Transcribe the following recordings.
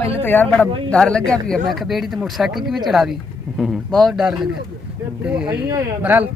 पहले तो यार बड़ा डर लग्या भी मैं कहा बेड़ी तो मोटरसाइकिल की भी चढ़ा दी बहुत डर लगे बहरहाल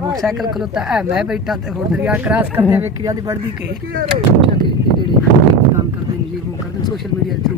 मोटरसाइकिल खलोता है मैं बैठा तो होर दरिया क्रॉस करते हुए कि ज्यादा बढ़दी के काम करते हैं ये वो करते हैं सोशल मीडिया के थ्रू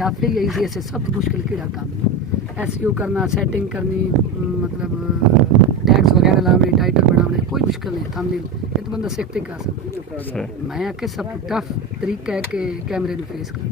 टफ ही यही ऐसे सब मुश्किल केड़ा काम है एसईओ करना सेटिंग करनी मतलब टैग्स वगैरह लाने टाइटल बनाने कोई मुश्किल नहीं थंबनेल ये तो बंदा सीखते कर सकता मैं आके सब टफ तरीका है कि कैमरे में फेस कर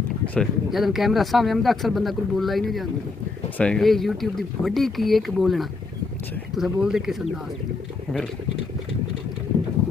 जब कैमरा सामने आंदा अक्सर बंदा कोई बोलना ही नहीं जानता सही ये यूट्यूब की बड़ी की है कि बोलना तुम बोल दे किस अंदाज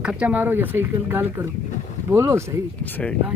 खर्चा मारो या सही गल करो बोलो सही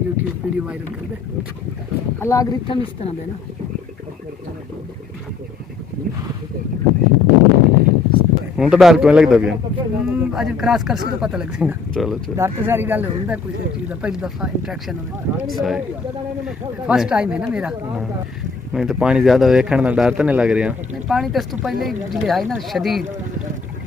यूट्यूब वीडियो वायरल कर दे अलग इस तरह दे ना हूं तो डर क्यों लगता पिया आज क्रॉस कर तो पता लग सी ना चलो डर तो सारी गल होंदा कोई चीज दा पहली दफा इंटरेक्शन होवे सही फर्स्ट टाइम है ना मेरा नहीं तो पानी ज्यादा देखने का डर तो नहीं लग रहा नहीं पानी तो इस तो पहले जिले आई ना शदीद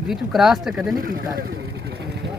बीचू क्रॉस तो कदे नहीं कीता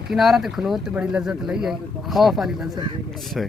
किनारा ते खलोत ते बड़ी लज्जत लई आई खौफ वाली लज्जत सही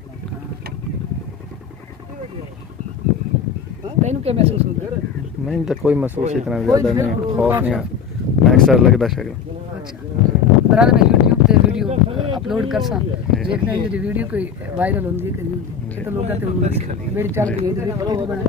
तैनू क्या महसूस होता मैं तो कोई महसूस इतना ज्यादा नहीं खौफ नहीं अक्सर लगता शक्ल अच्छा बहरहाल मैं यूट्यूब पे वीडियो अपलोड कर सा देखने ये वीडियो कोई वायरल होंदी है कि तो लोग ते मेरी चल गई ये बना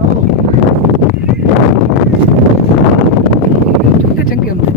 चुके चंगे होंदे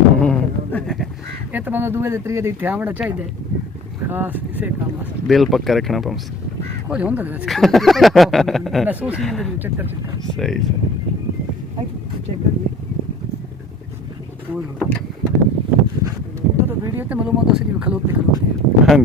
ये तो बंदा दूए दे तरीके दे ध्यान बड़ा चाहिए खास इसे काम दिल पक्का रखना पम्स कुछ होंदा वैसे महसूस नहीं होंदा चक्कर सही चेक करिए तो वीडियो ते मालूम होता सिर्फ खलोते हां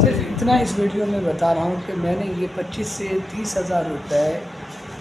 सिर्फ इतना इस वीडियो में बता रहा हूँ कि मैंने ये 25 से 30 हज़ार रुपये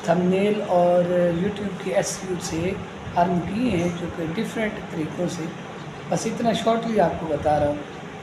थंबनेल और यूट्यूब की एसईओ से अर्न किए हैं जो कि डिफरेंट तरीक़ों से बस इतना शॉर्टली आपको बता रहा हूँ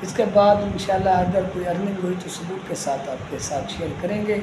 इसके बाद इंशाल्लाह अगर कोई अर्निंग हुई तो सबूत के साथ आपके साथ शेयर करेंगे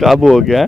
काबू हो गया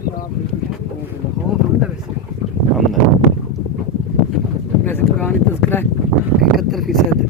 वैसे पुरानी तस्करा 71%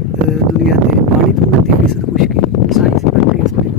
दुनिया के पानी तो 29% खुशकी साइंस बन गई इसमें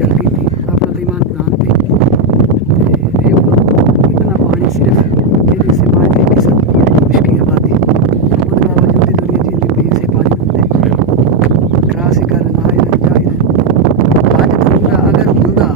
गल की थी अपना तो ईमान कुरान पे इतना पानी सिर्फ मेरे से 5% खुशकी आबादी उसके बावजूद दुनिया जिंदी पी से पानी मिलते क्रॉस कर लाए जाए आज तो अगर हुंदा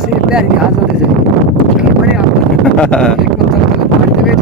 से प्यारी लिहाजा दे सके कि बड़े आप एक मतलब पानी दे विच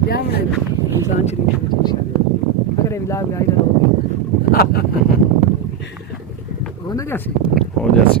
ड्राइवर इंसान शरीफ अगर ये विलाग आई हो ना जैसे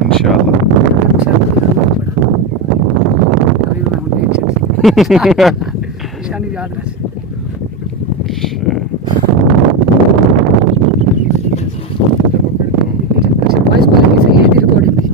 इंशाल्लाह निशानी याद रहे अच्छा वॉइस क्वालिटी सही है रिकॉर्डिंग में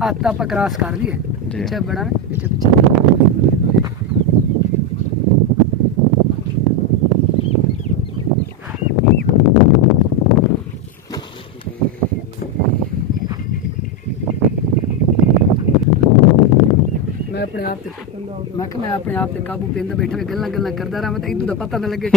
हाथ आप क्रॉस कर लिए पीछे बड़ा में पीछे मैं अपने आप ते काबू पेंदा बैठा गल्ला करदा रहा मैं इदू दा पता ना लगे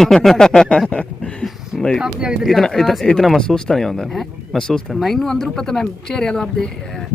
इतना महसूस तो नहीं होता महसूस तो मैनू अंदरों पता मैं चेहरे वालों आपदे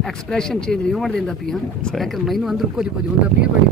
एक्सप्रेशन चेंज नहीं होने देंदा पिया लेकिन मैनू अंदरों कुछ होंदा पिया बड़ी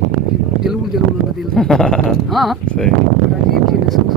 जलूल होंदा दिल हां सही अजीब चीज महसूस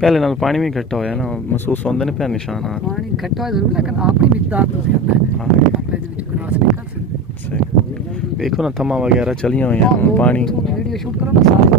पहले नाल पानी भी घट्टा होया ना महसूस होंदा नहीं पे निशान पानी घट्टा है जरूर लेकिन अपनी मिकदार तो ज्यादा है आप दे विच क्रॉस नहीं कर सकते सही देखो ना थमा वगैरह चलियां हुई हैं पानी वीडियो शूट करो ना सारे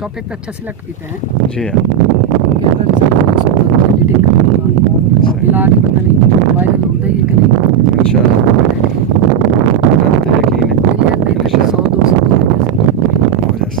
टॉपिक पे अच्छा सिलेक्ट कीते हैं जी हां एडिटिंग इलाज पता नहीं वायरल होता ही है कि नहीं इंशाल्लाह करते हैं कि नहीं मिलियन नहीं तो 100 200 हो जाए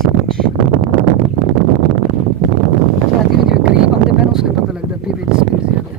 अच्छा जी जो करीब हमने पहले उससे पता लगता है पेज स्पीड ज्यादा है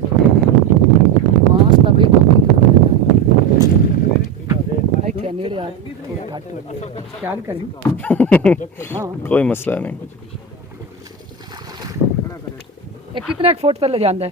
मास का भी टॉपिक है है नेड़े आ थोड़ा घट ख्याल करें हाँ कोई मसला नहीं। ये कितना फुट थले जांदा है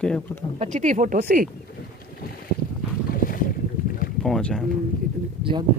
क्या पता 25-30 फुट होसी पहुंच जाए। इतने ज्यादा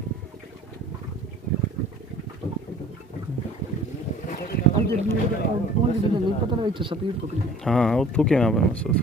हम जब नहीं पता लगा तो स्पीड पकड़ी हाँ वो तू क्यों यहाँ पर महसूस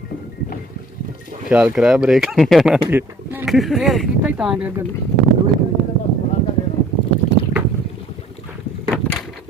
ख्याल कराया ब्रेक नहीं करना ये यार कितना ही तांग है गल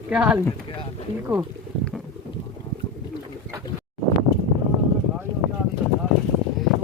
क्या हाल ठीक हो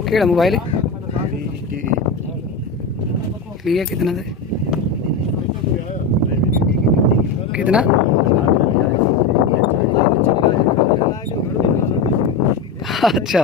केड़ा मोबाइल है ये कितना दे कितना अच्छा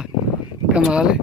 कमाल है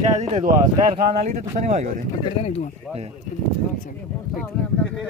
शादी ते दुआ खैर खान वाली ते तुसा नहीं भाई होरे करदा नहीं दुआ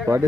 पढ़